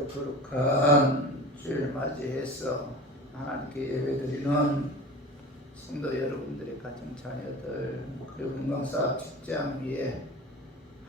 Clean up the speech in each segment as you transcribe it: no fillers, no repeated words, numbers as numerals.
오늘도 거룩한 주일 맞이해서 하나님께 예배드리는 성도 여러분들의 가정 자녀들 그리고 건강사 직장 위에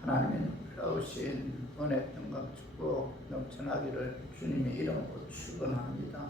하나님의 놀라우신 은혜 평강 축복 넘쳐나기를 주님의 이름으로 축원합니다.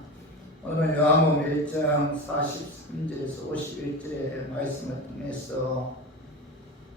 오늘 요한복음 1장 43절에서 51절의 말씀을 통해서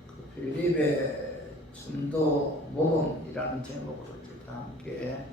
그 빌립의 전도 모범이라는 제목으로 다 함께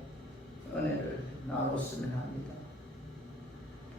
은혜를 나눴으면 합니다.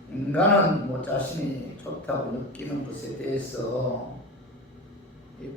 인간은 자신이 좋다고 느끼는 것에 대해서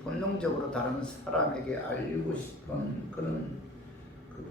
본능적으로 다른 사람에게 알리고 싶은 그런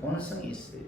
본성이 있어요.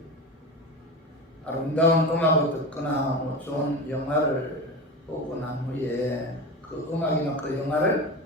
아름다운 음악을 듣거나 좋은 영화를 보고 난 후에 그 음악이나 그 영화를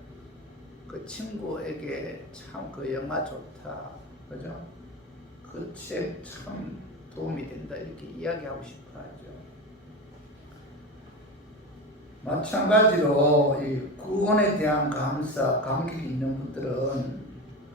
그 친구에게 참 그 영화 좋다, 그죠? 그 책 참 도움이 된다 이렇게 이야기하고 싶어 하죠. 마찬가지로 이 구원에 대한 감격이 있는 분들은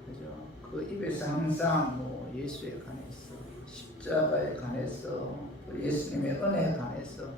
그죠? 그 입에서 항상 예수에 관해서 십자가에 관해서 예수님의 은혜에 관해서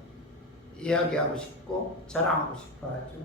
이야기하고 싶고 자랑하고 싶어 하죠.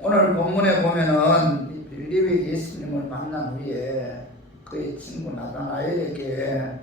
오늘 본문에 보면은 이 빌립이 예수님을 만난 후에 그의 친구 나다나엘에게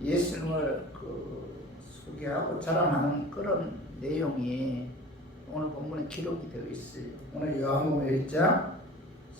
예수님을 소개하고 자랑하는 그런 내용이 오늘 본문에 기록이 되어 있어요. 오늘 요한복음 1장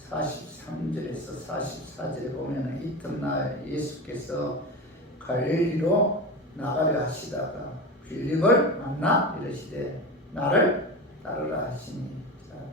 43절에서 44절에 보면 이튿날 예수께서 갈릴리로 나가려 하시다가 빌립을 만나 이르시되 나를 따르라 하시니,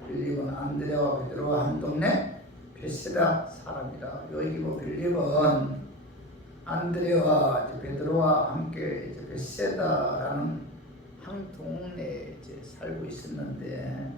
빌립은 안드레와 베드로와 한 동네 베세다 사람이라. 여기 빌립은 안드레와 베드로와 함께 베세다라는 한 동네에 살고 있었는데,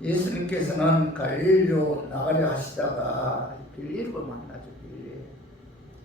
예수님께서는 갈릴리로 나가려 하시다가 빌립을 만나죠. 빌립.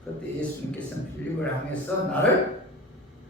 그때 예수님께서는 빌립을 향해서 나를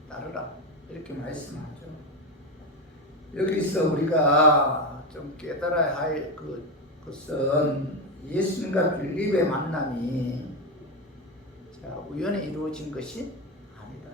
따르라 이렇게 말씀하죠. 여기서 우리가 좀 깨달아야 할 것은 예수님과 빌립의 만남이 우연히 이루어진 것이 아니다.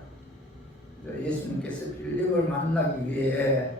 예수님께서 빌립을 만나기 위해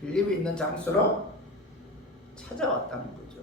빌립이 있는 장소로 찾아왔다는 거죠.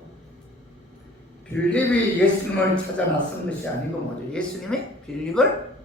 빌립이 예수님을 찾아 나선 것이 아니고 뭐죠? 예수님이 빌립을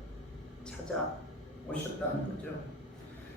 찾아오셨다는 거죠.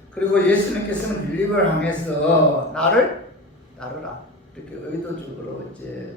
그리고 예수님께서는 빌립을 향해서 나를 따르라 이렇게 의도적으로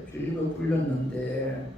빌립을 불렀는데,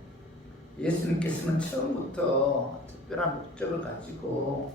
예수님께서는 처음부터 특별한 목적을 가지고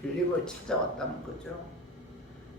빌립을 찾아왔다는 거죠.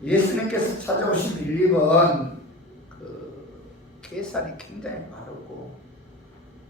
예수님께서 찾아오신 빌립은 계산이 굉장히 바르고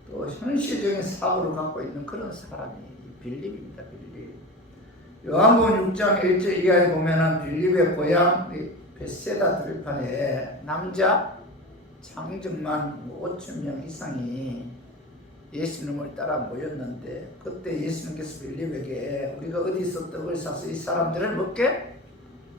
또 현실적인 사고를 갖고 있는 그런 사람이 빌립입니다. 빌립. 요한복음 6장 1절 이하에 보면은 빌립의 고향 베세다 들판에 남자 장정만 5,000명 이상이 예수님을 따라 모였는데, 그때 예수님께서 빌립에게 우리가 어디서 떡을 사서 이 사람들을 먹게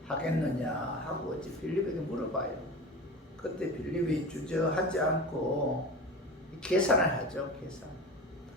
하겠느냐 하고 빌립에게 물어봐요. 그때 빌립이 주저하지 않고 계산을 하죠. 계산.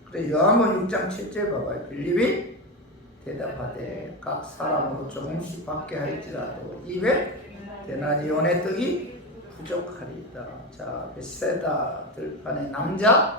그래 요한복음 6장 7절 봐봐요. 빌립이 대답하되 각 사람으로 조금씩 받게 할지라도 200데나리온의 떡이 부족하리이다. 자, 베세다 들판에 남자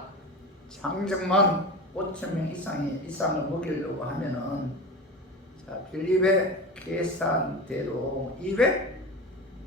장정만 5,000명 이상을 먹이려고 하면은, 빌립의 계산대로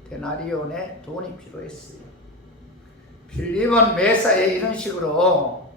200데나리온의 돈이 필요했어요. 빌립은 매사에 이런 식으로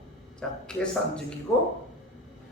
계산적이고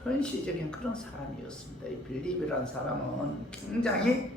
현실적인 그런 사람이었습니다. 이 빌립이라는 사람은 굉장히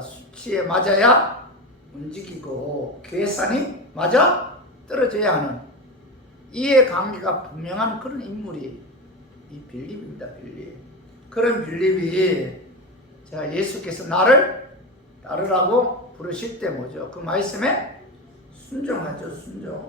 수치에 맞아야 움직이고 계산이 맞아 떨어져야 하는 이해관계가 분명한 그런 인물이 이 빌립입니다. 빌립. 그런 빌립이 예수께서 나를 따르라고 부르실 때 뭐죠? 그 말씀에 순종하죠.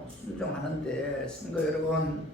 순종하는데 성도 여러분,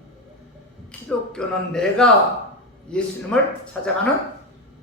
기독교는 내가 예수님을 찾아가는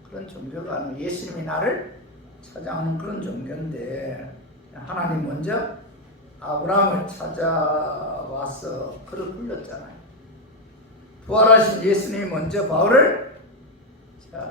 그런 종교가 아니고 예수님이 나를 찾아가는 그런 종교인데, 하나님 먼저 아브라함을 찾아와서 그를 불렀잖아요. 부활하신 예수님이 먼저 바울을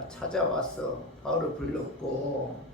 찾아와서 바울을 불렀고,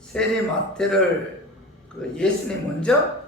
세리 마태를 그 예수님 먼저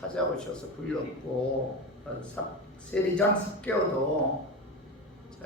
찾아오셔서 불렀고, 세리장 삭개오도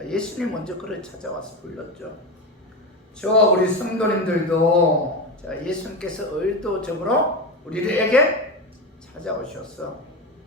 예수님 먼저 그를 찾아와서 불렀죠. 저와 우리 성도님들도 예수님께서 의도적으로 우리에게 찾아오셔서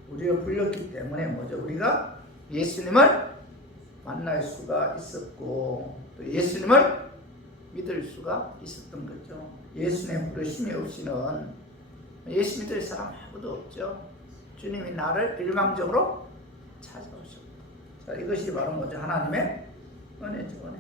우리를 불렀기 때문에 우리가 예수님을 만날 수가 있었고, 또 예수님을 믿을 수가 있었던 거죠. 예수님의 부르심이 없이는 예수 믿을 사람 아무도 없죠. 주님이 나를 일방적으로 찾아오셨다. 이것이 바로 하나님의 은혜죠.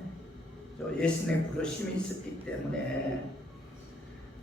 예수님의 부르심이 있었기 때문에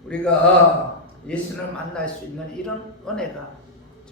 우리가 예수님을 만날 수 있는 이런 은혜가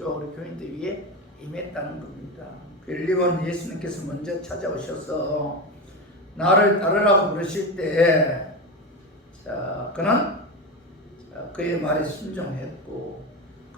우리 교인들 위에 임했다는 겁니다. 빌립은 예수님께서 먼저 찾아오셔서 나를 따르라고 부르실 때 그는 그의 말에 순종했고,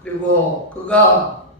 그리고 그가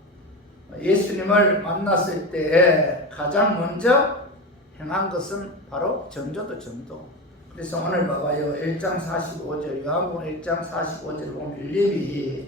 예수님을 만났을 때 가장 먼저 행한 것은 바로 전도도 전도. 그래서 오늘 봐봐요. 1장 45절, 요한복음 1장 45절을 보면 빌립이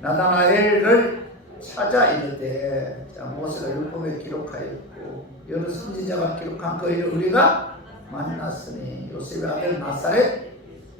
나다나엘을 찾아 이르되, 모세가 율법에 기록하였고 여러 선지자가 기록한 그 일을 우리가 만났으니 요셉의 아들 나사렛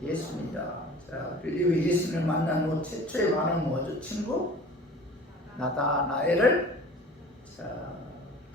예수입니다. 빌립이 예수님을 만난 후 최초의 반응은 뭐죠? 친구 나다나엘을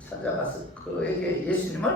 찾아가서 그에게 예수님을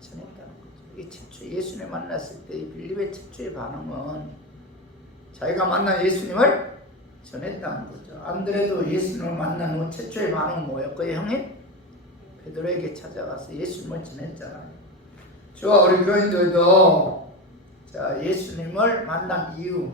전했다는 거죠. 이 최초 예수님을 만났을 때 빌립의 최초의 반응은 자기가 만난 예수님을 전했다는 거죠. 안드레도 예수님을 만난 후 최초의 반응은 뭐예요? 그의 형인 베드로에게 찾아가서 예수님을 전했잖아요. 저와 우리 교인들도 예수님을 만난 이후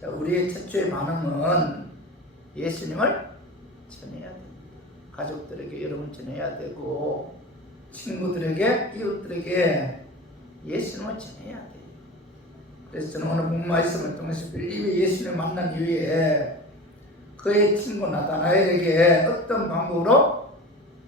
우리의 최초의 반응은 예수님을 전해야 됩니다. 가족들에게 여러분 전해야 되고, 친구들에게, 이웃들에게 예수님을 전해야 돼요. 그래서 저는 오늘 본 말씀을 통해서 빌립이 예수님을 만난 이후에 그의 친구 나다나엘에게 어떤 방법으로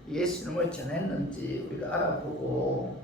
예수님을 전했는지 우리가 알아보고,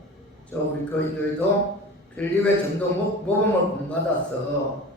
우리 교인들도 빌립의 전도 모범을 본받아서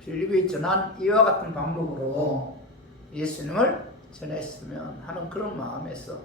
빌립이 전한 이와 같은 방법으로 예수님을 전했으면 하는 그런 마음에서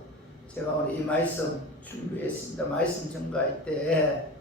제가 오늘 이 말씀 준비했습니다. 말씀 전가할 때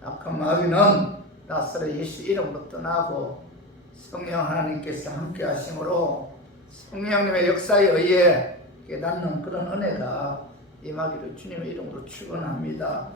악한 마귀는 나사렛 예수 이름으로 떠나고 성령 하나님께서 함께 하심으로 성령님의 역사에 의해 깨닫는 그런 은혜가 임하기를 주님의 이름으로 축원합니다.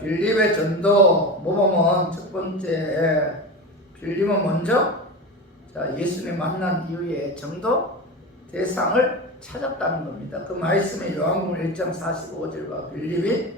빌립의 전도 모범은 첫 번째, 빌립은 먼저 예수님 만난 이후에 전도 대상을 찾았다는 겁니다. 그 말씀이 요한복음 1장 45절과 빌립이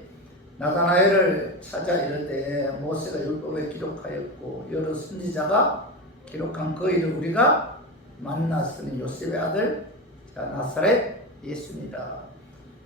나다나엘을 찾아 이르되 모세가 율법에 기록하였고 여러 선지자가 기록한 그 일을 우리가 만났으니 요셉의 아들 나사렛 예수입니다.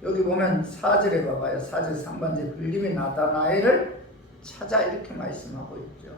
여기 보면 4절에 봐봐요. 4절 상반절 빌립이 나다나엘을 찾아 이렇게 말씀하고 있죠.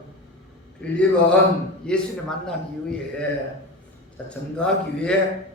빌립은 예수님 만난 이후에 전도하기 위해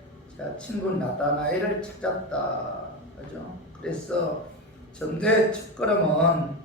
친구 나다나엘을 찾았다. 그죠? 그래서 전도의 첫걸음은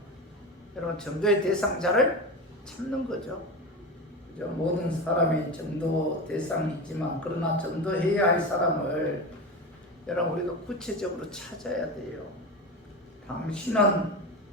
여러분 전도의 대상자를 찾는 거죠. 그죠? 모든 사람이 전도 대상이 있지만 그러나 전도해야 할 사람을 여러분 우리가 구체적으로 찾아야 돼요.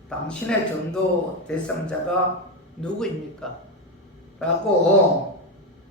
당신의 전도 대상자가 누구입니까? 라고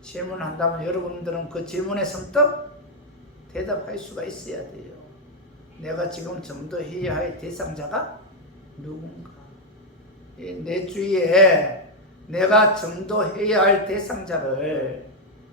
질문한다면 여러분들은 그 질문에 선뜻 대답할 수가 있어야 돼요. 내가 지금 전도해야 할 대상자가 누군가? 내 주위에 내가 전도해야 할 대상자를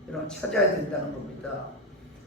여러분 찾아야 된다는 겁니다.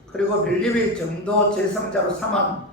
그리고 빌립이 전도 대상자로 삼은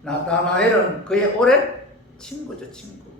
나다나엘은 그의 오랜 친구죠, 친구.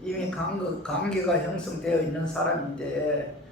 이미 관계가 형성되어 있는 사람인데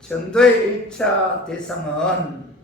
전도의 1차 대상은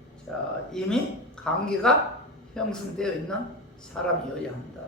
이미 관계가 형성되어 있는 사람이어야 합니다.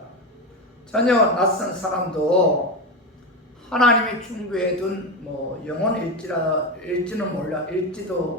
전혀 낯선 사람도 하나님이 준비해 둔 영혼일지도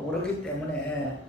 모르기 때문에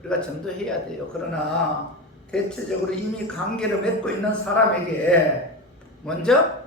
우리가 전도해야 돼요. 그러나 대체적으로 이미 관계를 맺고 있는 사람에게 먼저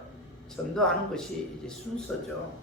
전도하는 것이 이제 순서죠.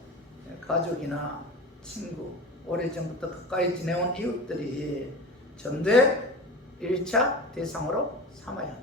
가족이나 친구, 오래전부터 가까이 지내온 이웃들이 전도의 1차 대상으로 삼아야 한다.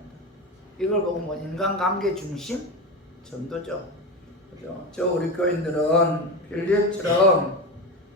이걸 보고 뭐 인간관계 중심 전도죠. 그죠? 저 우리 교인들은 빌립처럼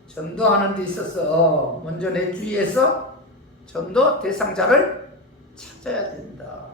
전도하는 데 있어서 먼저 내 주위에서 전도 대상자를 찾아야 된다.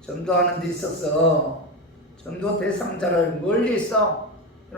전도하는 데 있어서 전도 대상자를 멀리서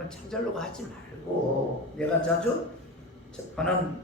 찾으려고 하지 말고 내가 자주 접하는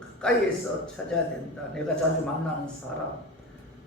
가까이에서 찾아야 된다. 내가 자주 만나는 사람,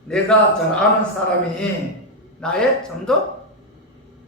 내가 잘 아는 사람이 나의 전도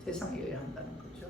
대상이어야 한다는 거죠.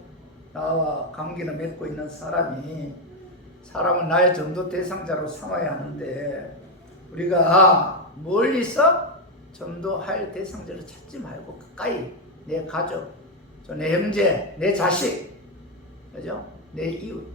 나와 관계를 맺고 있는 사람은 나의 전도 대상자로 삼아야 하는데 우리가 멀리서 전도할 대상자를 찾지 말고 가까이 내 가족, 내 형제, 내 자식, 그죠? 내 이웃,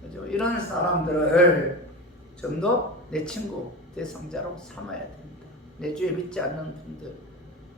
그죠? 이런 사람들을 전도 내 친구 대상자로 삼아야 됩니다. 내 주에 믿지 않는 분들,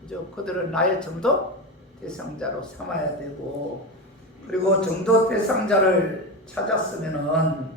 그죠? 그들을 나의 전도 대상자로 삼아야 되고, 그리고 전도 대상자를 찾았으면은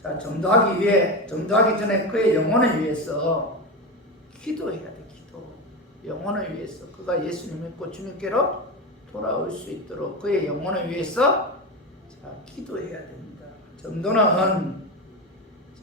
전도하기 전에 그의 영혼을 위해서 기도해야 돼. 영혼을 위해서 그가 예수님 믿고 주님께로 돌아올 수 있도록 그의 영혼을 위해서 기도해야 됩니다. 전도는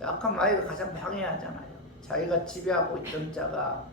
악한 마귀가 가장 방해하잖아요. 자기가 지배하고 있던 자가,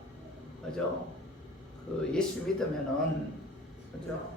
그죠? 예수 믿으면은, 그죠?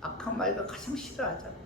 악한 마귀가 가장 싫어하잖아요.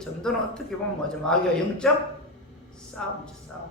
전도는 어떻게 보면 뭐죠? 마귀와 영적 싸움이죠, 싸움.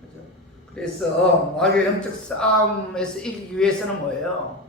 그죠? 그래서 마귀와 영적 싸움에서 이기기 위해서는 뭐예요?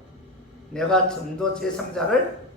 내가 전도 대상자를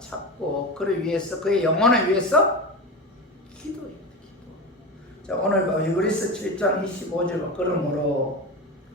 찾고 그를 위해서, 그의 영혼을 위해서 기도해야 돼, 기도. 자, 오늘 히브리서 7장 25절 그러므로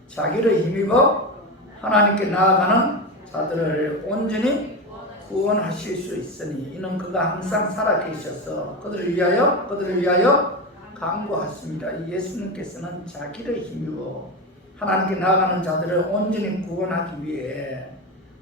자기를 힘입어 하나님께 나아가는 자들을 온전히 구원하실 수 있으니 이는 그가 항상 살아계셔서 그들을 위하여 강구하십니다. 이 예수님께서는 자기를 힘입어 하나님께 나아가는 자들을 온전히 구원하기 위해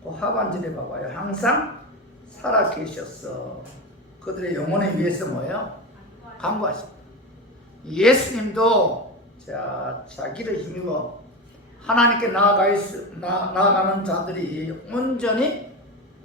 그 하반절에 봐봐요. 항상 살아계셔서 그들의 영혼을 위해서 뭐예요? 강구하십니다. 예수님도 자기를 힘입어 하나님께 나아가는 자들이 온전히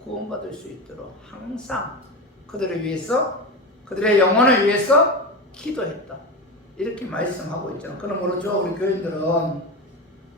구원받을 수 있도록 항상 그들을 위해서, 그들의 영혼을 위해서 기도했다. 이렇게 말씀하고 있잖아요. 그러므로 우리 교인들은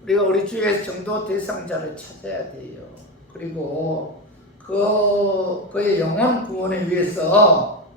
우리가 우리 주의 전도 대상자를 찾아야 돼요. 그리고 그의 영혼 구원을 위해서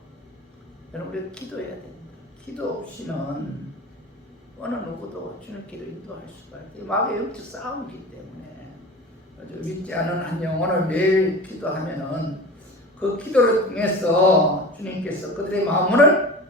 여러분 우리가 기도해야 됩니다. 기도 없이는 어느 누구도 주님께로 인도할 수가 없어요. 마귀의 영적 싸움이기 때문에 믿지 않은 한 영혼을 매일 기도하면은 그 기도를 통해서 주님께서 그들의 마음을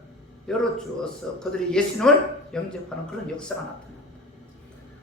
열어주어서 그들이 예수님을 영접하는 그런 역사가 나타납니다.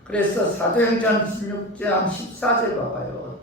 그래서 사도행전 16장 14절 봐봐요.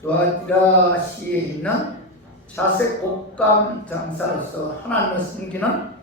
두아디라시에 있는 자색 옷감 장사로서 하나님을 섬기는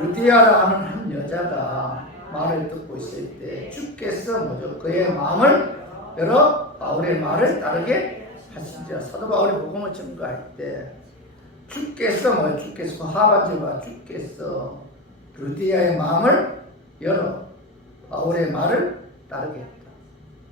루디아라 하는 한 여자가 말을 듣고 있을 때 주께서 그의 마음을 열어 바울의 말을 따르게 하시죠. 사도 바울이 복음을 전가할 때 주께서 하반절과 주께서 루디아의 마음을 열어 바울의 말을 따르게 했다.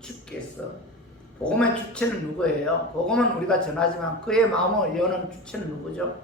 주께서 복음의 주체는 누구예요? 복음은 우리가 전하지만 그의 마음을 여는 주체는 누구죠?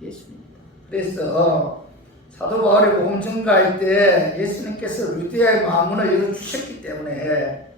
예수님입니다. 그래서 사도 바울이 복음 전가할 때 예수님께서 루디아의 마음을 열어주셨기 때문에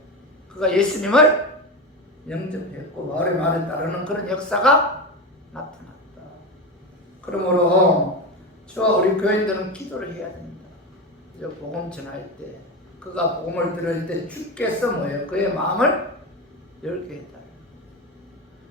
그가 예수님을 영접했고 바울의 말을 따르는 그런 역사가 나타났다. 그러므로 우리 교인들은 기도를 해야 됩니다. 복음 전할 때 그가 복음을 들을 때 주께서 그의 마음을 열게 해달라.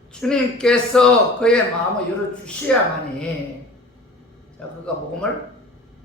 주님께서 그의 마음을 열어주셔야만이 그가 복음을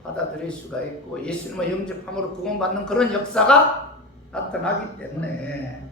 받아들일 수가 있고 예수님을 영접함으로 구원받는 그런 역사가 나타나기 때문에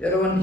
여러분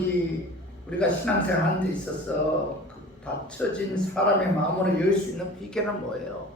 우리가 신앙생활 하는 데 있어서 닫혀진 사람의 마음을 열 수 있는 비결은 뭐예요?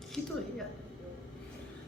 기도해야 돼요.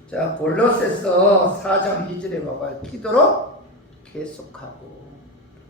자, 골로새서 4장 2절에 봐봐요. 기도로 계속하고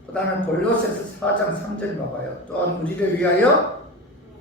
그 다음에 골로새서 4장 3절 봐봐요. 또한 우리를 위하여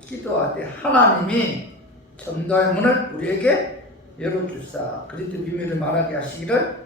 기도하되 하나님이 전도의 문을 우리에게 열어주사 그리스도 비밀을 말하게 하시기를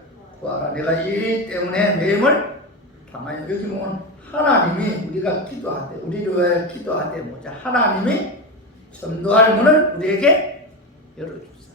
구하라. 내가 이 때문에 매임을 당하여. 여기 보면 하나님이 우리가 기도하되 우리를 위하여 기도하되 뭐냐, 하나님이 전도할 문을 우리에게 열어주사.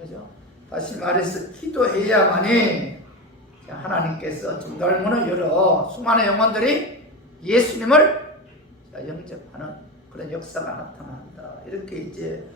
그죠? 다시 말해서 기도해야만이 하나님께서 전도할 문을 열어 수많은 영혼들이 예수님을 영접하는 그런 역사가 나타난다. 이렇게 이제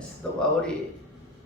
사도 바울이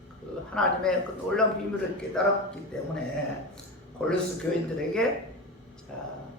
그 하나님의 그 놀라운 비밀을 깨달았기 때문에 골로새 교인들에게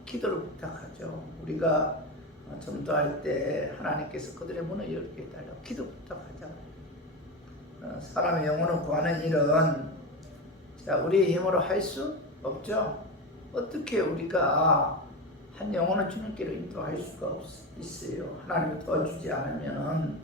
기도를 부탁하죠. 우리가 전도할 때 하나님께서 그들의 문을 열게 해달라고 기도 부탁하잖아요. 사람의 영혼을 구하는 일은 우리의 힘으로 할 수 없죠. 어떻게 우리가 한 영혼을 주님께로 인도할 수가 있어요. 하나님이 도와주지 않으면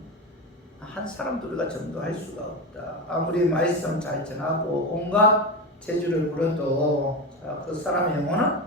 한 사람도 우리가 전도할 수가 없다. 아무리 말씀 잘 전하고 온갖 재주를 부려도 그 사람의 영혼은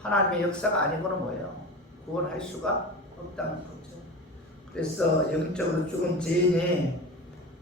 하나님의 역사가 아니고는 뭐예요? 구원할 수가 없다는 거죠. 그래서 영적으로 죽은 죄인이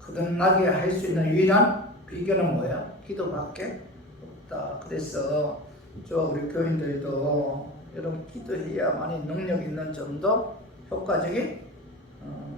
거듭나게 할 수 있는 유일한 비결은 뭐예요? 기도밖에 없다. 그래서 우리 교인들도 여러분 기도해야만이 능력 있는 전도, 효과적인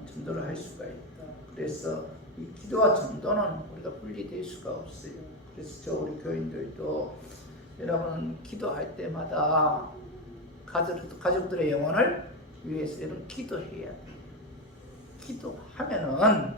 전도를 할 수가 있다. 그래서 이 기도와 전도는 우리가 분리될 수가 없어요. 그래서 우리 교인들도 여러분 기도할 때마다 가족들의 영혼을 위해서 여러분 기도해야 돼요. 기도하면은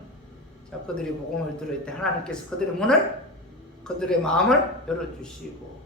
그들이 복음을 들을 때 하나님께서 그들의 문을, 그들의 마음을 열어주시고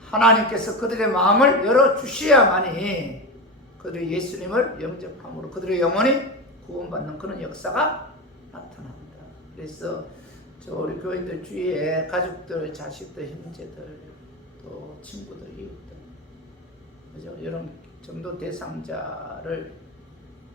하나님께서 그들의 마음을 열어주셔야만이 그들이 예수님을 영접함으로 그들의 영혼이 구원받는 그런 역사가 나타납니다. 그래서 우리 교인들 주위에 가족들, 자식들, 형제들, 또 친구들, 이웃들, 그죠? 이런 전도 대상자를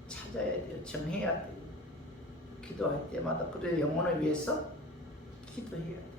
찾아야 돼요. 정해야 돼요. 기도할 때마다 그들의 영혼을 위해서 기도해야 돼요.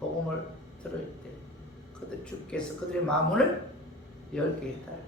복음을 들을 때 주께서 그들의 마음을 열게 해달라.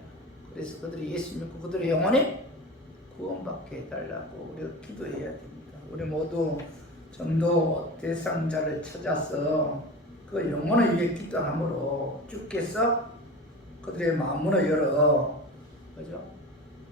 그래서 그들이 예수 믿고 그들의 영혼이 구원받게 해달라고 우리가 기도해야 됩니다. 우리 모두 전도 대상자를 찾아서 그 영혼을 위해 기도함으로 주께서 그들의 마음문을 열어, 그죠?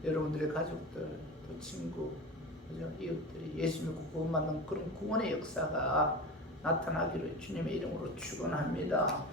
여러분들의 가족들, 또 친구, 그죠? 이웃들이 예수 믿고 구원받는 그런 구원의 역사가 나타나기를 주님의 이름으로 축원합니다.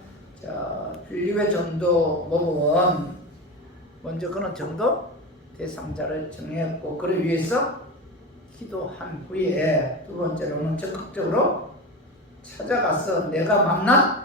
자, 빌립의 전도 모범은 먼저 그는 전도 대상자를 정했고 그를 위해서 기도한 후에 두 번째로는 적극적으로 찾아가서 내가 만난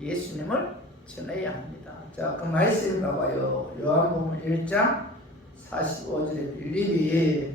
예수님을 전해야 합니다. 자, 그 말씀 봐봐요. 요한복음 1장 45절에 빌립이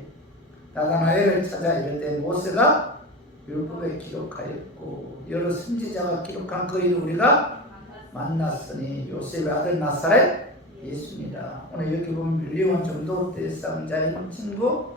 나다나엘을 찾아 이르되 모세가 율법에 기록하였고 여러 선지자가 기록한 그 일을 우리가 만났으니 요셉의 아들 나사렛 예수입니다. 오늘 여기 보면 빌립은 전도 대상자인 친구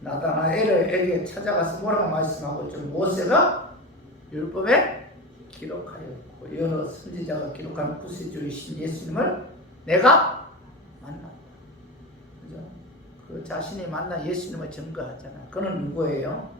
나다나엘에게 찾아가서 뭐라고 말씀하고 있죠? 모세가 율법에 기록하였고 여러 선지자가 기록한 구세주이신 예수님을 내가 만났다. 그죠? 그 자신이 만난 예수님을 증거하잖아요. 그는 누구예요?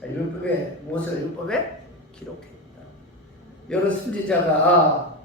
자, 율법에, 모세가 율법에 기록했다. 여러 선지자가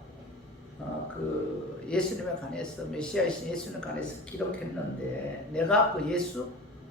그 예수님에 관해서 메시아이신 예수님에 관해서 기록했는데 내가 그 예수,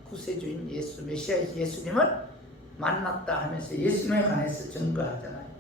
구세주인 예수, 메시아이신 예수님을 만났다 하면서 예수님에 관해서 증거하잖아요.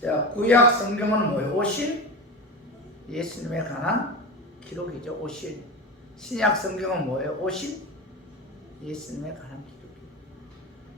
자, 구약 성경은 뭐예요? 오실 예수님에 관한 기록이죠. 오실. 신약 성경은 뭐예요? 오실 예수님에 관한 기록이에요.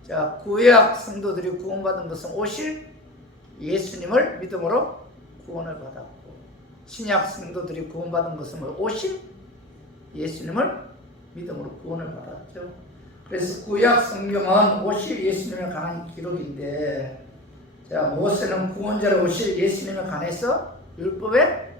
자, 구약 성도들이 구원받은 것은 오실 예수님을 믿음으로 구원을 받았고 신약 성도들이 구원받은 것은 오실 예수님을 믿음으로 구원을 받았죠. 그래서 구약 성경은 오실 예수님에 관한 기록인데 자, 모세는 구원자로 오실 예수님에 관해서 율법에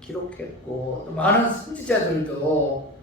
기록했고 또 많은 선지자들도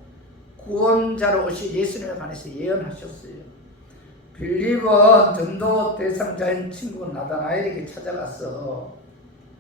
구원자로 오실 예수님에 관해서 예언하셨어요. 빌립은 전도 대상자인 친구 나다나엘에게 찾아가서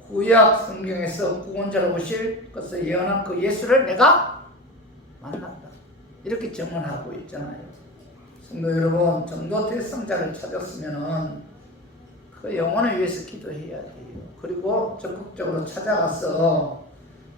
구약 성경에서 구원자로 오실 것을 예언한 그 예수를 내가 만난다. 이렇게 증언하고 있잖아요. 성도 여러분, 전도 대성자를 찾았으면은 그 영혼을 위해서 기도해야 돼요. 그리고 적극적으로 찾아가서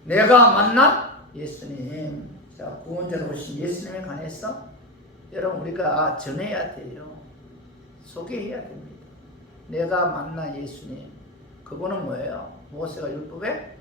내가 만난 예수님, 자, 구원자로 오신 예수님에 관해서 여러분 우리가 전해야 돼요. 소개해야 됩니다. 내가 만난 예수님, 그분은 뭐예요? 모세가 율법에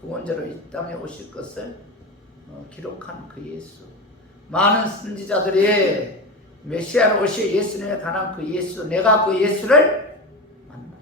구원자로 이 땅에 오실 것을 기록한 그 예수. 많은 선지자들이 메시아로 오실 예수님에 관한 그 예수, 내가 그 예수를 만났다.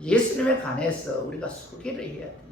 예수님에 관해서 우리가 소개를 해야 돼요.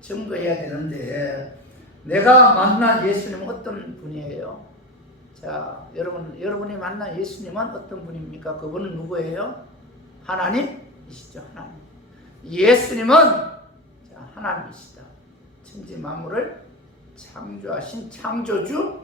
증거해야 되는데, 내가 만난 예수님은 어떤 분이에요? 자, 여러분이 만난 예수님은 어떤 분입니까? 그분은 누구예요? 하나님이시죠. 하나님. 예수님은 하나님이시다. 천지 만물을 창조하신 창조주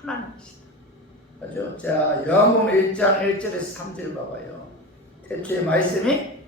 하나님이시다. 그죠? 자, 요한복음 1장 1절에서 3절 봐봐요. 태초에 말씀이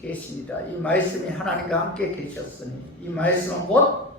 계시니라. 이 말씀이 하나님과 함께 계셨으니 이 말씀은 곧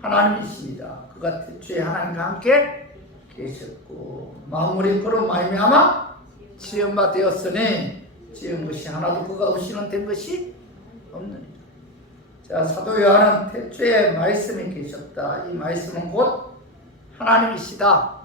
하나님이십니다. 그가 태초에 하나님과 함께 계셨고 만물이 그로 말미암아 지은 바 되었으니 지은 것이 하나도 그가 없이는 된 것이 없느니라. 자, 사도 요한은 태초에 말씀이 계셨다. 이 말씀은 곧 하나님이시다.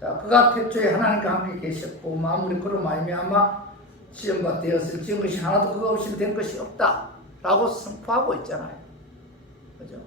자, 그가 태초에 하나님과 함께 계셨고 만물이 그로 말미암아 지은 바 되었으니 지은 것이 하나도 그가 없이는 된 것이 없다 라고 선포하고 있잖아요. 그죠?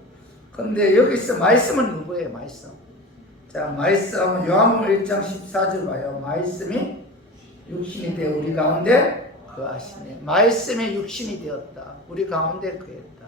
근데 여기서 말씀은 누구예요? 말씀. 자, 말씀은 요한복음 1장 14절 봐요. 말씀이 육신이 되어 우리 가운데 거하시네. 말씀이 육신이 되었다. 우리 가운데 거했다.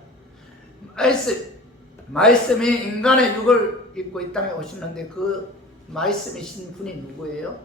말씀이 인간의 육을 입고 이 땅에 오시는데 그 말씀이신 분이 누구예요?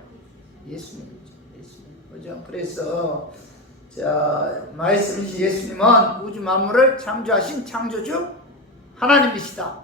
예수님이죠. 예수님. 그죠? 그래서 자, 말씀이신 예수님은 우주 만물을 창조하신 창조주 하나님이시다.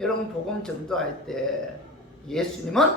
여러분 복음 전도할 때 예수님은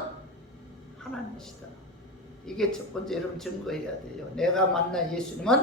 하나님이시다. 이게 첫 번째 여러분 증거해야 돼요. 내가 만난 예수님은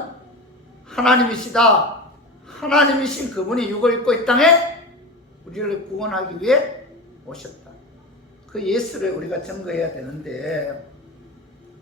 하나님이시다. 하나님이신 그분이 육을 입고 이 땅에 우리를 구원하기 위해 오셨다. 그 예수를 우리가 증거해야 되는데,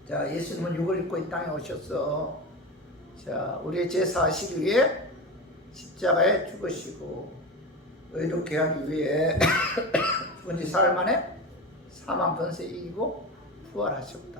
자, 예수님은 육을 입고 이 땅에 오셔서 자, 우리의 제사하시기 위해 십자가에 죽으시고 의롭게 하기 위해 죽은 지 사흘 만에 사망 권세 이기고 부활하셨다.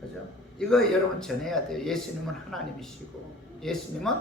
그죠? 이거 여러분 전해야 돼요. 예수님은 하나님이시고 예수님은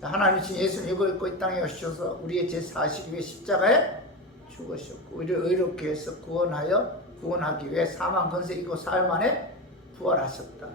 하나님이신 예수님 육을 입고 이 땅에 오셔서 우리의 제사하시기 위해 십자가에 죽으셨고 우리를 의롭게 해서 구원하기 위해 사망 권세 이기고 사흘 만에 부활하셨다.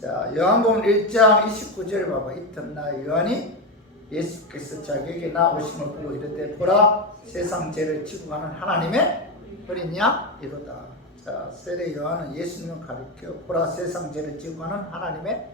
자, 요한복음 1장 29절 봐봐. 이튿날 요한이 예수께서 자기에게 나오심을 보고 이르되 보라 세상 죄를 지고 가는 하나님의 어린 양 이로다. 자, 세례 요한은 예수님을 가리켜 보라 세상 죄를 지고 가는 하나님의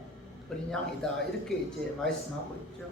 어린 양이다. 이렇게 이제 말씀하고 있죠.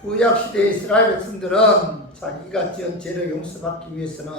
구약 시대 이스라엘 백성들은 자기가 지은 죄를 용서받기 위해서는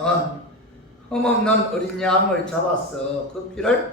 흠없는 어린 양을 잡아서 그 피를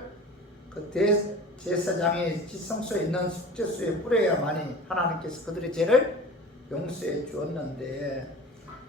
그 대제사장의 지성소에 있는 속죄소에 뿌려야만이 하나님께서 그들의 죄를 용서해 주었는데,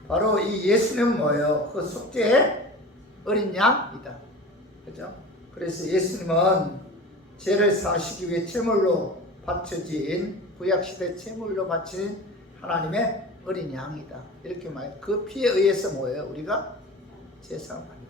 바로 이 예수님은 뭐예요? 그 속죄의 어린 양이다. 그죠? 그래서 예수님은 죄를 사시기 위해 제물로 바쳐진 구약시대 제물로 바친 하나님의 어린 양이다. 이렇게 말해요. 그 피에 의해서 뭐예요? 우리가 제사를 받는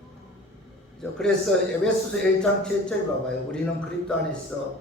거죠. 그래서 에베소서 1장 7절 봐봐요. 우리는 그리스도 안에서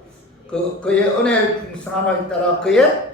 그의 은혜의 풍성함을 따라 그의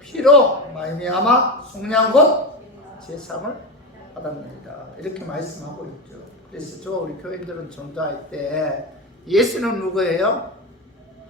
피로 말미암아 속량 곧 제사함을 받았느니라. 이렇게 말씀하고 있죠. 그래서 우리 교인들은 전도할 때 예수는 누구예요?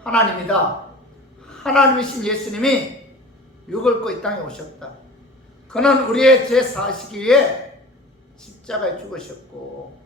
하나님이다. 하나님이신 예수님이 육을 입고 이 땅에 오셨다. 그는 우리의 죄 사시기 위해 십자가에 죽으셨고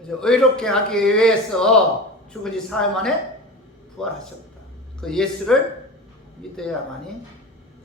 의롭게 하기 위해서 죽은 지 사흘 만에 부활하셨다. 그 예수를 믿어야만이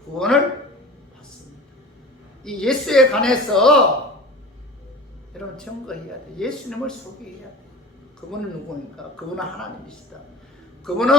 구원을 받습니다. 이 예수에 관해서 여러분 증거해야 돼. 예수님을 소개해야 돼. 그분은 누구입니까? 그분은 하나님이시다. 그분은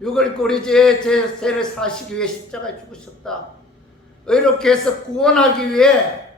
육을 우리 죄를 사시기 위해 십자가에 죽으셨다. 의롭게 해서 구원하기 위해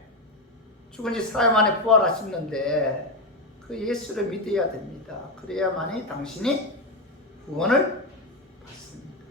죽은 지 4일 만에 부활하셨는데 그 예수를 믿어야 됩니다. 그래야만이 당신이 구원을 받습니다.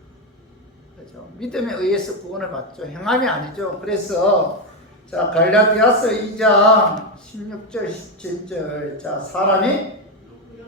그렇죠? 믿음에 의해서 구원을 받죠. 행함이 아니죠. 그래서 자, 갈라디아서 2장 16절 17절 자, 사람이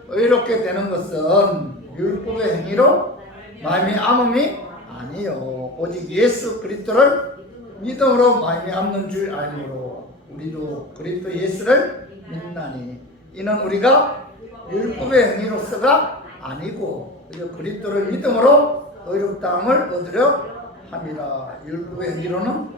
의롭게 되는 것은 율법의 행위로 말미암음이 아니요 오직 예수 그리스도를 믿음으로 말미암는 줄 알므로 우리도 그리스도 예수를 믿나니 이는 우리가 율법의 행위로서가 아니고 그리스도를 믿음으로 의롭다함을 얻으려 함이라. 율법의 행위로는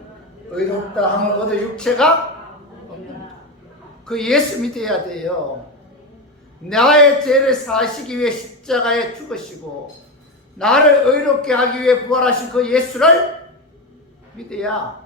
의롭다함을 얻을 육체가 없는다. 그 예수 믿어야 돼요. 나의 죄를 사시기 위해 십자가에 죽으시고 나를 의롭게 하기 위해 부활하신 그 예수를 믿어야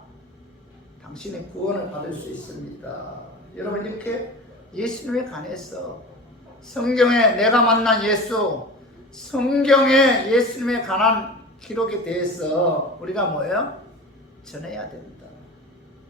당신의 구원을 받을 수 있습니다. 여러분 이렇게 예수님에 관해서 성경에 내가 만난 예수, 성경에 예수님에 관한 기록에 대해서 우리가 뭐예요? 전해야 된다.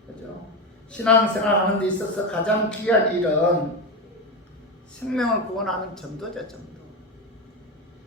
그죠? 신앙생활 하는 데 있어서 가장 귀한 일은 생명을 구원하는 전도죠, 전도.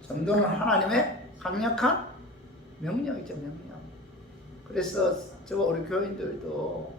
전도는 하나님의 강력한 명령이죠, 명령. 그래서 우리 교인들도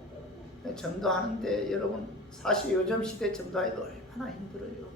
전도하는데 여러분 사실 요즘 시대 전도하기가 얼마나 힘들어요.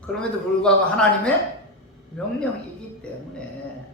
그럼에도 불구하고 하나님의 명령이기 때문에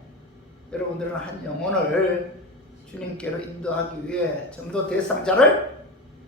여러분들은 한 영혼을 주님께로 인도하기 위해 전도 대상자를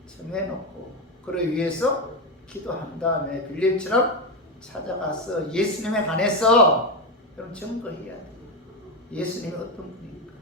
정해놓고 그를 위해서 기도한 다음에 빌립처럼 찾아가서 예수님에 관해서 여러분 증거해야 돼요. 예수님이 어떤 분입니까?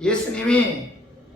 예수님이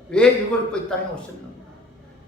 왜 육을 이 땅에 오셨는가?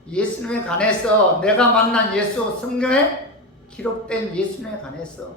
예수님에 관해서 내가 만난 예수, 성경에 기록된 예수님에 관해서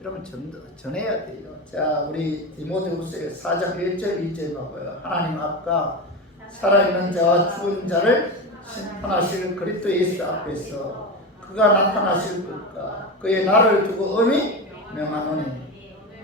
여러분 전해야 돼요. 자, 우리 디모데후서 4장 1절 2절 봐봐요. 하나님 앞과 살아있는 자와 죽은 자를 심판하실 그리스도 예수 앞에서 그가 나타나실 것과 그의 나를 두고 엄히 명하노니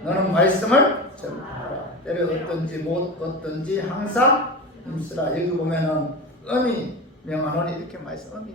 너는 말씀을 전하라. 때를 얻든지 못 얻든지 항상 힘쓰라. 여기 보면은 엄히 명하노니 이렇게 말씀 엄히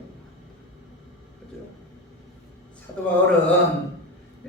그죠? 사도 바울은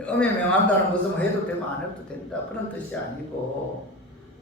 엄히 명한다는 것은 뭐 해도 되고 안 해도 된다 그런 뜻이 아니고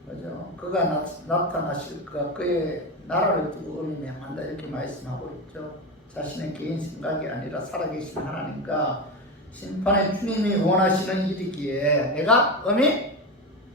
그죠? 그가 나타나실 것 그의 나라를 두고 엄히 명한다 이렇게 말씀하고 있죠. 자신의 개인 생각이 아니라 살아계신 하나님과 심판의 주님이 원하시는 일이기에 내가 엄히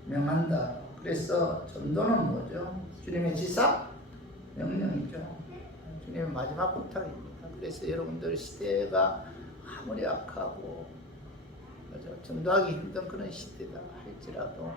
명한다. 그래서 전도는 뭐죠? 주님의 지사 명령이죠. 주님의 마지막 부탁입니다. 그래서 여러분들 시대가 아무리 악하고 그죠? 전도하기 힘든 그런 시대다 할지라도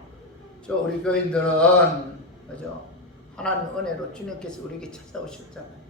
우리 교인들은 그죠? 하나님 은혜로 주님께서 우리에게 찾아오셨잖아요.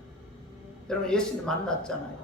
여러분 예수님 만났잖아요.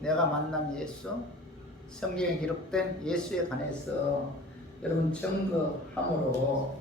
내가 만난 예수, 성경에 기록된 예수에 관해서 여러분 증거함으로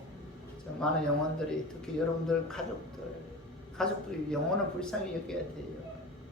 많은 영혼들이 특히 여러분들 가족들이 영혼을 불쌍히 여겨야 돼요.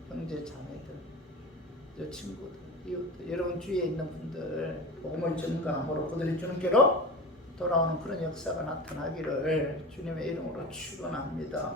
형제 자매들, 친구들, 이웃들, 여러분 주위에 있는 분들 복음을 증거함으로 그들이 주님께로 돌아오는 그런 역사가 나타나기를 주님의 이름으로 축원합니다.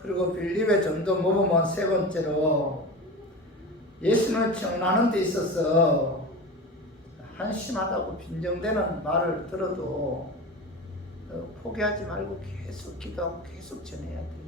그리고 빌립의 전도 모범은 세 번째로 예수님을 전하는 데 있어서 한심하다고 빈정되는 말을 들어도 포기하지 말고 계속 기도하고 계속 전해야 돼요.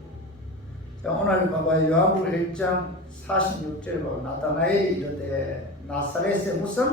자, 오늘 봐봐요. 요한복음 1장 46절 보고 나타나엘이 이르되 나사렛에 무슨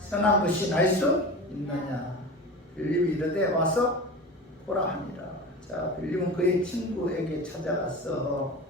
선한 것이 날 수 있느냐. 빌립이 이르되 와서 보라 하니라. 자, 빌립은 그의 친구에게 찾아가서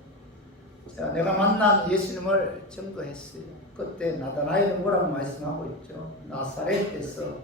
자, 내가 만난 예수님을 증거했어요. 그때 나타나엘은 뭐라고 말씀하고 있죠? 나사렛에서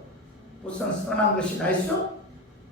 무슨 선한 것이 날 수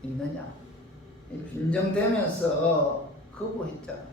있느냐. 빈정대면서 거부했잖아요.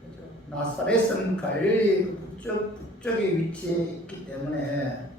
그렇죠? 나사렛은 갈릴리 북쪽에 위치해 있기 때문에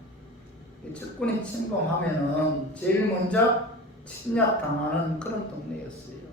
적군이 침공하면은 제일 먼저 침략당하는 그런 동네였어요.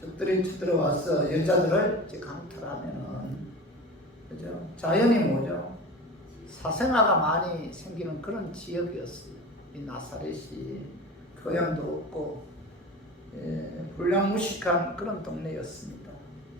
적들이 쳐들어와서 여자들을 강탈하면은 그죠? 자연이 뭐죠? 사생아가 많이 생기는 그런 지역이었어요. 이 나사렛이 교양도 없고 불량무식한 그런 동네였습니다.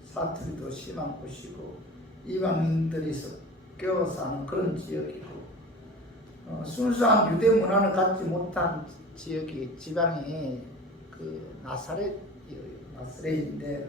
사투리도 심한 곳이고 이방인들이 섞여 사는 그런 지역이고 순수한 유대 문화를 갖지 못한 지역이 지방이 그 나사렛인데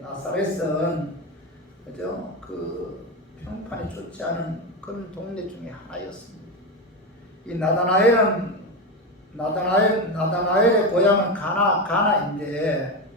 나사렛은 그죠? 그 평판이 좋지 않은 그런 동네 중에 하나였습니다. 이 나다나엘의 고향은 가나인데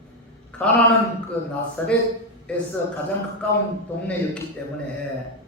가나는 그 나사렛에서 가장 가까운 동네였기 때문에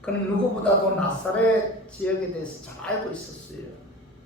그는 누구보다도 나사렛 지역에 대해서 잘 알고 있었어요.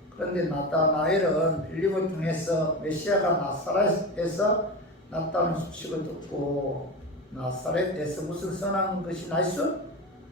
그런데 나다나엘은 빌립을 통해서 메시아가 나사렛에서 났다는 소식을 듣고 나사렛에서 무슨 선한 것이 날 수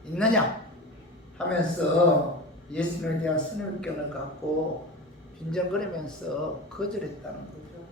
있느냐 하면서 예수님에 대한 선입견을 갖고 빈정거리면서 거절했다는 거죠.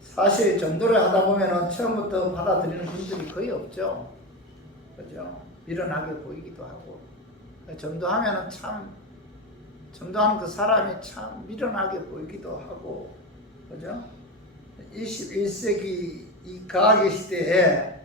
사실 전도를 하다 보면 처음부터 받아들이는 분들이 거의 없죠. 그죠? 미련하게 보이기도 하고 전도하면 전도하는 그 사람이 참 미련하게 보이기도 하고 그죠? 21세기 이 과학의 시대에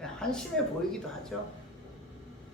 한심해 보이기도 하죠.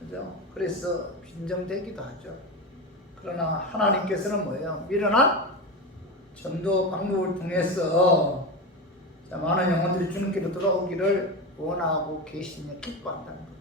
그죠? 그래서 빈정되기도 하죠. 그러나 하나님께서는 뭐예요? 미련한 전도 방법을 통해서 많은 영혼들이 주님께로 돌아오기를 원하고 계시며 기뻐한다는 거죠.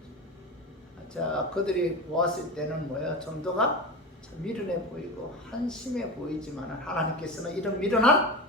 자, 그들이 보았을 때는 뭐예요? 전도가 참 미련해 보이고 한심해 보이지만 하나님께서는 이런 미련한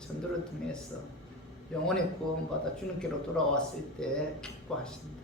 전도를 통해서 영혼의 구원받아 주님께로 돌아왔을 때 기뻐하십니다.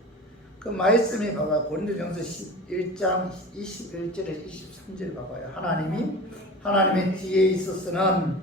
그 말씀이 봐봐요. 고린도전서 11장 21절에서 23절 봐봐요. 하나님의 지혜에 있어서는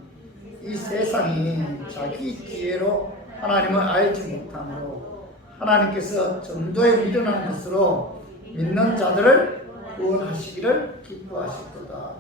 이 세상이 자기 지혜로 하나님을 알지 못하므로 하나님께서 전도에 미련한 것으로 믿는 자들을 구원하시기를 기뻐하시도다.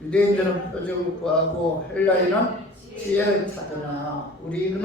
유대인들은 표적을 구하고 헬라인은 지혜를 찾으나 우리는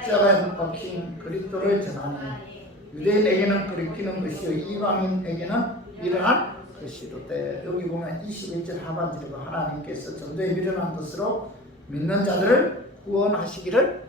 십자가에 못 박힌 그리스도를 전하니 유대인에게는 그리키는 것이요 이방인에게는 미련한 것이로되. 여기 보면 21절 하반절에 하나님께서 전도에 미련한 것으로 믿는 자들을 구원하시기를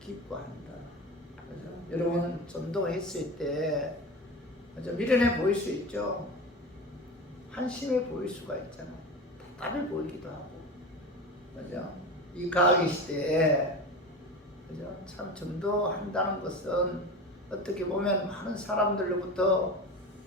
기뻐한다. 그죠? 여러분 전도했을 때 그죠? 미련해 보일 수 있죠. 한심해 보일 수가 있잖아요. 답답해 보이기도 하고 그죠? 이 과학의 시대에 그죠? 참 전도한다는 것은 어떻게 보면 많은 사람들로부터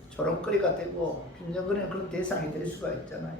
조롱거리가 되고 빈정거리는 그런 대상이 될 수가 있잖아요.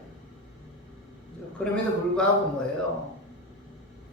그럼에도 불구하고 뭐예요?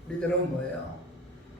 우리들은 뭐예요?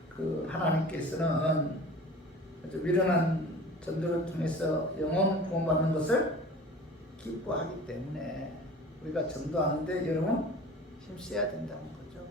그 하나님께서는 미련한 전도를 통해서 영혼 구원받는 것을 기뻐하기 때문에 우리가 전도하는데 여러분 힘써야 된다는 거죠.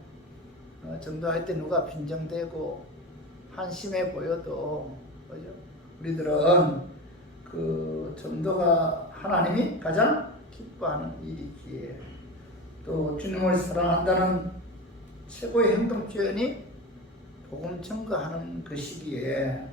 전도할 때 누가 빈정대고 한심해 보여도 그죠? 우리들은 그 전도가 하나님이 가장 기뻐하는 일이기에 또 주님을 사랑한다는 최고의 행동 표현이 복음 증거하는 것이기에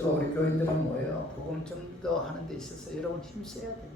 우리 교인들은 뭐예요? 복음 증거하는 데 있어서 여러분 힘써야 됩니다.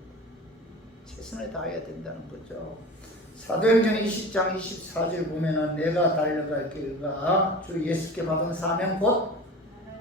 최선을 다해야 된다는 거죠. 사도행전 20장 24절 보면은 내가 달려갈 길과 주 예수께 받은 사명 곧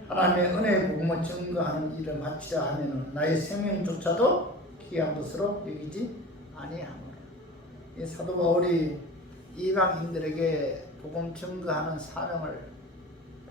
하나님의 은혜의 복음을 증거하는 일을 마치자 하면은 나의 생명조차도 귀한 것으로 여기지 아니하노라. 이 사도 바울이 이방인들에게 복음 증거하는 사명을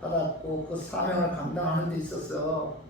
받았고 그 사명을 감당하는 데 있어서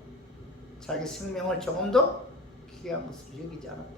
자기 생명을 조금도 귀한 것으로 여기지 않았다는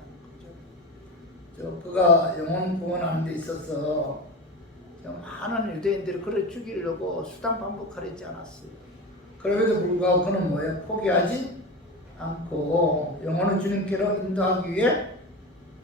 거죠. 그가 영혼 구원하는 데 있어서 많은 유대인들이 그를 죽이려고 수단 반복하지 않았어요. 그럼에도 불구하고 그는 뭐예요? 포기하지 않고 영혼을 주님께로 인도하기 위해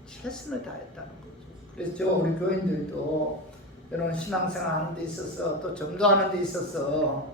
최선을 다했다는 거죠. 그래서 우리 교인들도 여러분 신앙생활 하는 데 있어서 또 전도하는 데 있어서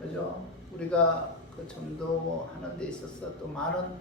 그죠? 우리가 그 전도하는 데 있어서 또 많은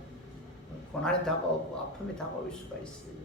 고난이 다가오고 아픔이 다가올 수가 있어요.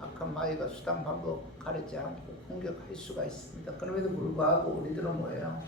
악한 마귀가 수단 반복 가리지 않고 공격할 수가 있습니다. 그럼에도 불구하고 우리들은 뭐예요?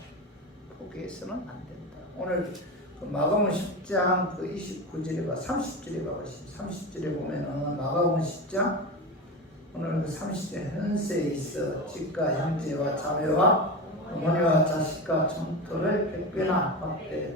포기해서는 안 된다. 오늘 그 마가복음 10장 그 29절에 30절에 보면은 마가복음 10장 오늘 30대 현세에 있어 집과 형제와 자매와 어머니와 자식과 정토를 백배나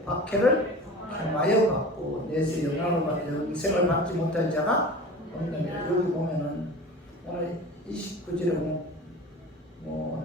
박해를 겸하여 받고 내세 영광을 받아 영생을 받지 못할 자가 없느니라. 여기 보면은 오늘 29절에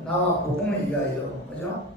나와 복음을 위하여, 그죠?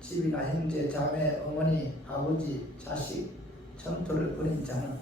집이나 형제, 자매, 어머니, 아버지, 자식, 전토를 벌인 자는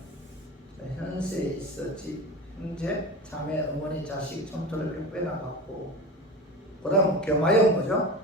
현세에 있어 집, 형제, 자매, 어머니, 자식, 전토를 백배나 받고, 그 다음 겸하여 뭐죠?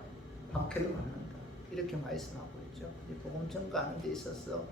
박해도 받는다. 이렇게 말씀하고 있죠. 이 복음 전가하는 데 있어서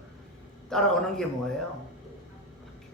따라오는 게 뭐예요? 박해.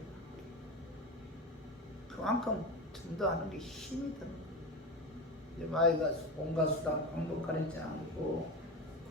그만큼 전도하는 게 힘이 드는 거예요. 마이가 온갖 수단 방법 가리지 않고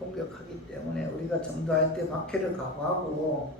공격하기 때문에 우리가 전도할 때 박해를 각오하고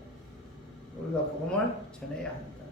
우리가 복음을 전해야 한다.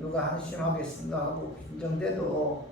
누가 한심하게 생각하고 빈정돼도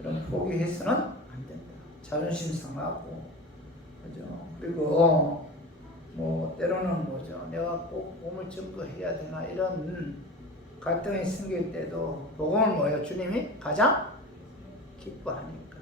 이런 포기해서는 안 된다. 자존심 상하고, 그죠? 그리고 때로는 뭐죠? 내가 꼭 복음을 증거해야 되나 이런 갈등이 생길 때도 복음을 뭐예요? 주님이 가장 기뻐하니까.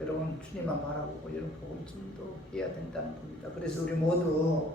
여러분 주님만 바라보고 이런 복음 전도해야 된다는 겁니다. 그래서 우리 모두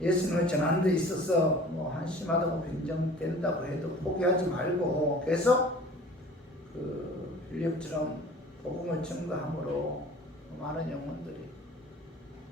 예수님을 전하는 데 있어서 한심하다고 빈정된다고 해도 포기하지 말고 계속 빌립처럼 복음을 증거함으로 많은 영혼들이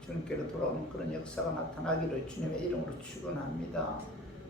주님께로 돌아오는 그런 역사가 나타나기를 주님의 이름으로 축원합니다.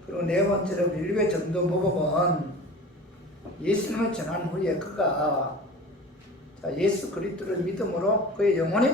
그리고 네 번째로 빌립의 전도 모범은 예수님을 전한 후에 그가 예수 그리스도를 믿음으로 그의 영혼이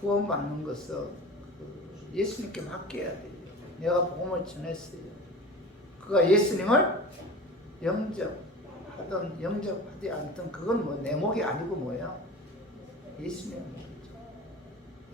구원받는 것을 예수님께 맡겨야 돼요. 내가 복음을 전했어요. 그가 예수님을 영접하든 영접하지 않든 그건 내 목이 아니고 뭐예요? 예수님의 목이죠.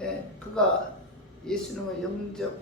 예, 그가 예수님을 영접하는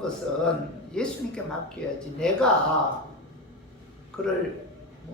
것은 예수님께 맡겨야지. 내가 그를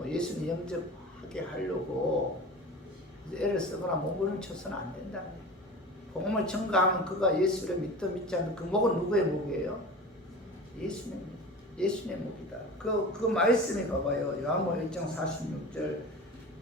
예수님 영접하게 하려고 애를 쓰거나 몸부림을 쳐서는 안 된다는 거예요. 복음을 전가하면 그가 예수를 믿지 않는 그 목은 누구의 목이에요? 예수님의 목이다. 그 말씀이 봐봐요. 요한복음 1장 46절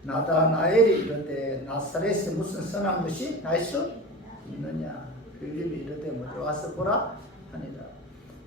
나다나엘이 이르되 나사렛에 무슨 선한 것이 날 수 있느냐. 빌립이 이르되 와서 보라 하니라.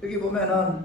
여기 보면은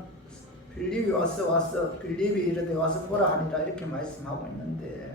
빌립이 와서 빌립이 이르되 와서 보라 하니라 이렇게 말씀하고 있는데,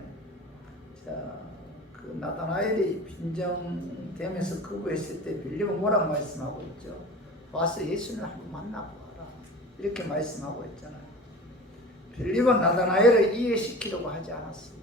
그 나다나엘이 빈정되면서 거부했을 때 빌립은 뭐라고 말씀하고 있죠? 와서 예수님을 한번 만나고 와라 이렇게 말씀하고 있잖아요. 빌립은 나다나엘을 이해시키려고 하지 않았어요.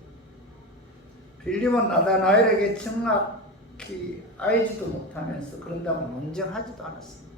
빌립은 나다나엘에게 정확히 알지도 못하면서 그런다고 논쟁하지도 않았습니다.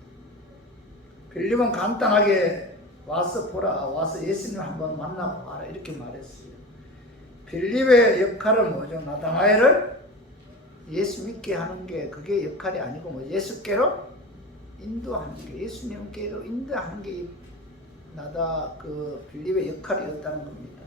빌립은 간단하게 와서 보라, 와서 예수님을 한번 만나고 와라 이렇게 말했어요. 빌립의 역할은 뭐죠? 나다나엘을 예수 믿게 하는 게 그게 역할이 아니고 예수께로 인도하는 게, 예수님께로 인도하는 게 빌립의 역할이었다는 겁니다.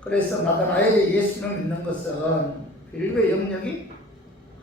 그래서 나다나엘이 예수님을 믿는 것은 빌립의 영역이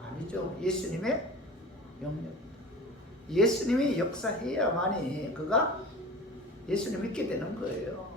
아니죠. 예수님의 영역입니다. 예수님이 역사해야만이 그가 예수님 믿게 되는 거예요.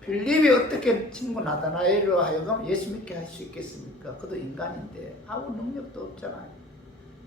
빌립이 어떻게 친구 나다나엘로 하여금 예수 믿게 할 수 있겠습니까? 그도 인간인데 아무 능력도 없잖아요.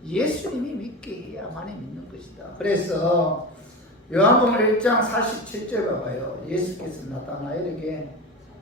예수님이 믿게 해야만이 믿는 것이다. 그래서 요한복음 1장 47절 봐봐요. 예수께서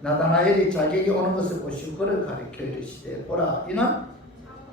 나다나엘이 자기에게 오는 것을 보시고 그를 가리켜 이르시되 보라 이는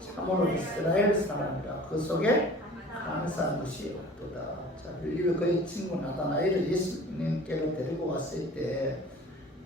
참으로 이스라엘 사람이라 그 속에 감사한 것이 없도다. 빌립이 그의 친구 나다나엘을 예수님께로 데리고 왔을 때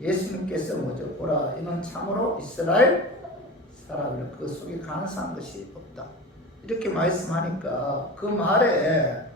예수님께서 뭐죠? 보라 이는 참으로 이스라엘 사람이라 그 속에 간사한 것이 없다. 이렇게 말씀하니까 그 말에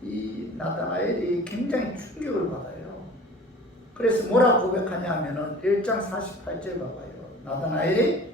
이 나다나엘이 굉장히 충격을 받아요. 그래서 뭐라고 고백하냐 하면은 1장 48절 봐봐요. 나다나엘이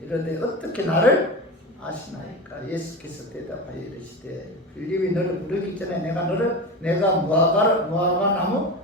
이르되 어떻게 나를 아시나이까? 예수께서 대답하여 이르시되 빌립이 너를 부르기 전에 내가 무화과 나무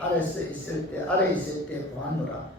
아래 있을 때 보았노라.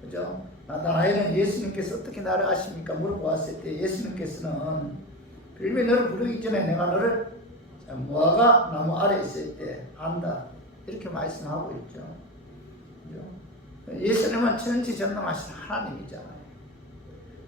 그죠? 나다나엘은 예수님께서 어떻게 나를 아십니까? 물어보았을 때 예수님께서는 빌립이 너를 부르기 전에 내가 너를 무화과 나무 아래 있을 때 안다. 이렇게 말씀하고 있죠. 그죠? 예수님은 예수님은 전지전능하신 하나님이잖아요.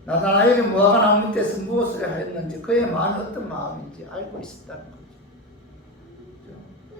나다나엘이 무화과 나무 밑에서 무엇을 하였는지 그의 마음이 어떤 마음인지 알고 있었다는 거죠.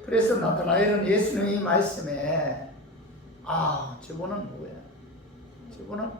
그래서 나다나엘은 예수님의 말씀에 저분은 누구야? 저분은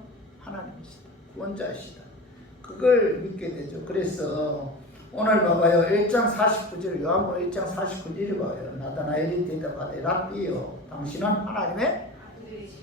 하나님이시다. 구원자이시다. 그걸 믿게 되죠. 그래서 오늘 봐봐요. 1장 49절, 요한복음 1장 49절 봐요. 나다나엘이 대답하되 랍비요, 당신은 하나님의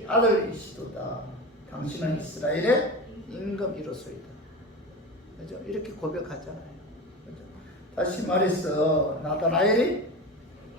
아들이시도다. 당신은 이스라엘의 임금이로소이다. 그죠? 이렇게 고백하잖아요. 그죠? 다시 말해서 나다나엘이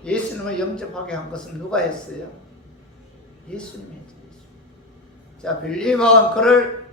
예수님을 영접하게 한 것은 누가 했어요? 예수님이 했죠. 자, 빌립은 그를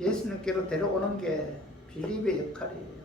예수님께로 데려오는 게 빌립의 역할이에요.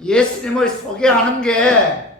예수님을 소개하는 게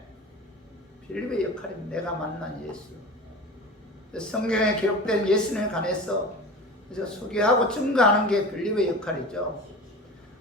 빌립의 역할입니다. 내가 만난 예수. 성경에 기록된 예수님에 관해서 소개하고 증거하는 게 빌립의 역할이죠.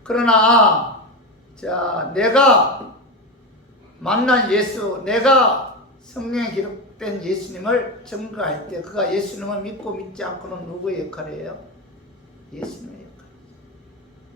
그러나 내가 만난 예수, 내가 성경에 기록된 예수님을 증거할 때 그가 예수님을 믿고 믿지 않고는 누구의 역할이에요? 예수님의 역할.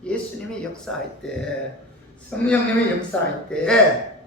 예수님이 역사할 때, 성령님이 역사할 때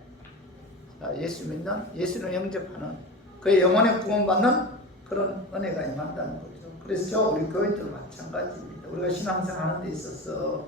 예수 믿는, 예수를 영접하는, 그의 영혼에 구원받는 그런 은혜가 임한다는 거죠. 그래서 우리 교인들 마찬가지입니다. 우리가 신앙생활 하는 데 있어서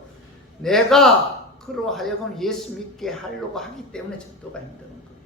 내가 그로 하여금 예수 믿게 하려고 하기 때문에 전도가 힘드는 거예요.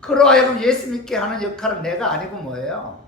그로 하여금 예수 믿게 하는 역할은 내가 아니고 뭐예요?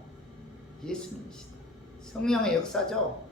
예수님이시다. 성령의 역사죠.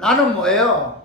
나는 뭐예요?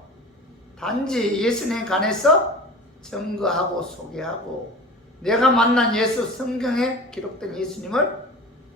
단지 예수님에 관해서 증거하고 소개하고 내가 만난 예수, 성경에 기록된 예수님을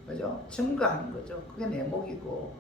그죠? 증거하는 거죠. 그게 내 목이고,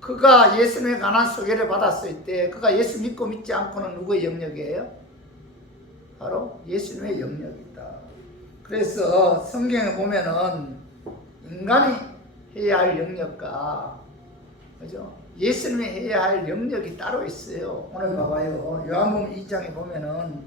그가 예수님에 관한 소개를 받았을 때 그가 예수 믿고 믿지 않고는 누구의 영역이에요? 바로 예수님의 영역이다. 그래서 성경에 보면은 인간이 해야 할 영역과 그죠? 예수님이 해야 할 영역이 따로 있어요. 오늘 봐봐요. 요한복음 2장에 보면은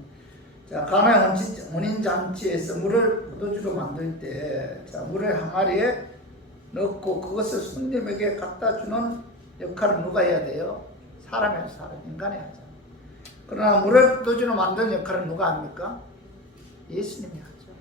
가나안 혼인잔치에서 물을 포도주로 만들 때 물을 항아리에 넣고 그것을 손님에게 갖다 주는 역할을 누가 해야 돼요? 사람이 인간이 하잖아요. 그러나 물을 포도주로 만드는 역할은 누가 합니까? 예수님이 하죠.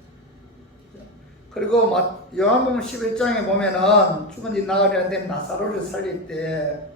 그리고 요한복음 11장에 보면은 죽은 지 나흘이나 된 나사로를 살릴 때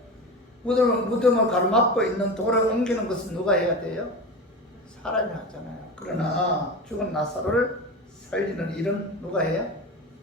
무덤을 가로막고 있는 돌을 옮기는 것은 누가 해야 돼요? 사람이 하잖아요. 그러나 죽은 나사로를 살리는 일은 누가 해요?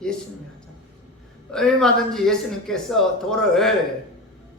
예수님이 하잖아요. 얼마든지 예수님께서 돌을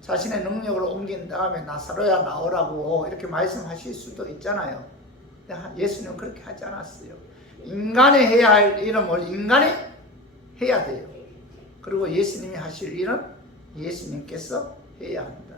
자신의 능력으로 옮긴 다음에 나사로야 나오라고 이렇게 말씀하실 수도 있잖아요. 예수님은 그렇게 하지 않았어요. 인간이 해야 할 일은 뭘 인간이 해야 돼요. 그리고 예수님이 하실 일은 예수님께서 해야 합니다.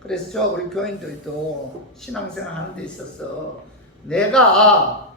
그래서 우리 교인들도 신앙생활 하는 데 있어서 내가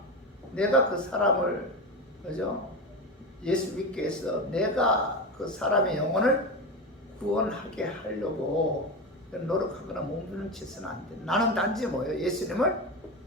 그 사람을 그죠? 예수 믿게 해서 내가 그 사람의 영혼을 구원하게 하려고 노력하거나 몸부림쳐서는 안 돼. 나는 단지 뭐예요? 예수님을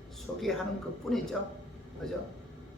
소개하는 것 뿐이죠. 그죠?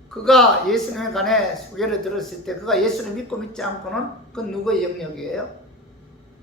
그가 예수님에 관해 소개를 들었을 때 그가 예수를 믿고 믿지 않고는 그건 누구의 영역이에요?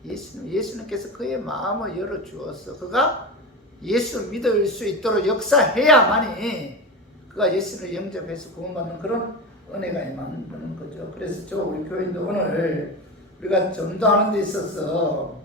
예수님께서 그의 마음을 열어주어서 그가 예수 믿을 수 있도록 역사해야만이 그가 예수를 영접해서 구원받는 그런 은혜가 임하는 거죠. 그래서 우리 교인도 오늘 우리가 전도하는 데 있어서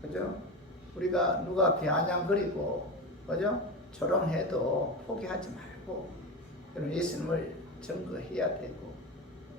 그죠? 우리가 누가 비아냥거리고 그죠? 조롱해도 포기하지 말고 예수님을 증거해야 되고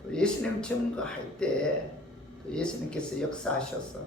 또 예수님 증거할 때 또 예수님께서 역사하셔서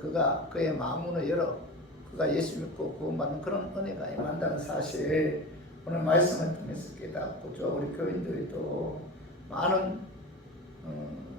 그가 그의 마음문을 열어 그가 예수 믿고 구원받는 그런 은혜가 임한다는 사실 오늘 말씀을 통해서 깨닫고 우리 교인들도 많은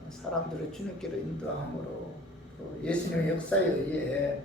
사람들을 주님께로 인도함으로 또 예수님의 역사에 의해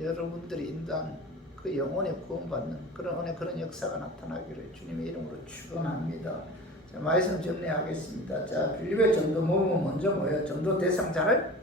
여러분들이 인도한 그 영혼의 구원받는 그런 은혜, 그런 역사가 나타나기를 주님의 이름으로 축원합니다. 자, 말씀 정리하겠습니다. 자, 빌립의 전도 모범은 먼저 뭐예요? 전도 대상자를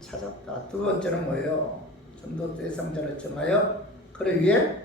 찾았다. 두 번째는 뭐예요? 전도 대상자를 정하여 그를 위해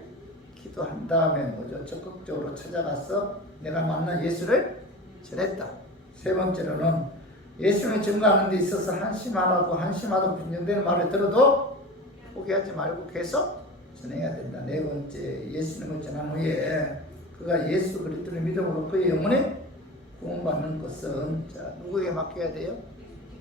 기도한 다음에 뭐죠? 적극적으로 찾아가서 내가 만난 예수를 전했다. 세 번째로는 예수님을 증거하는 데 있어서 한심하고 분정되는 말을 들어도 포기하지 말고 계속 전해야 된다. 네 번째, 예수님을 전한 후에 그가 예수 그리스도를 믿음으로 그의 영혼에 구원받는 것은 자, 누구에게 맡겨야 돼요?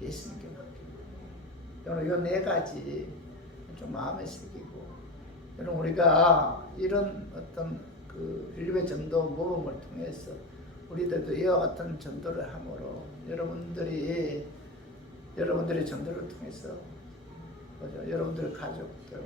예수님께 맡겨야 돼요. 여러분, 이 네 가지 좀 마음에 새기고, 여러분, 우리가 이런 어떤 그 빌립의 전도 모범을 통해서 우리들도 이와 같은 전도를 함으로 여러분들의 전도를 통해서 그죠? 여러분들의 가족들,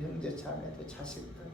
형제 자매들, 자식들,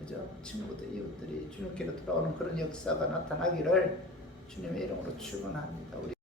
그죠? 친구들, 이웃들이 주님께로 돌아오는 그런 역사가 나타나기를 주님의 이름으로 축원합니다. 우리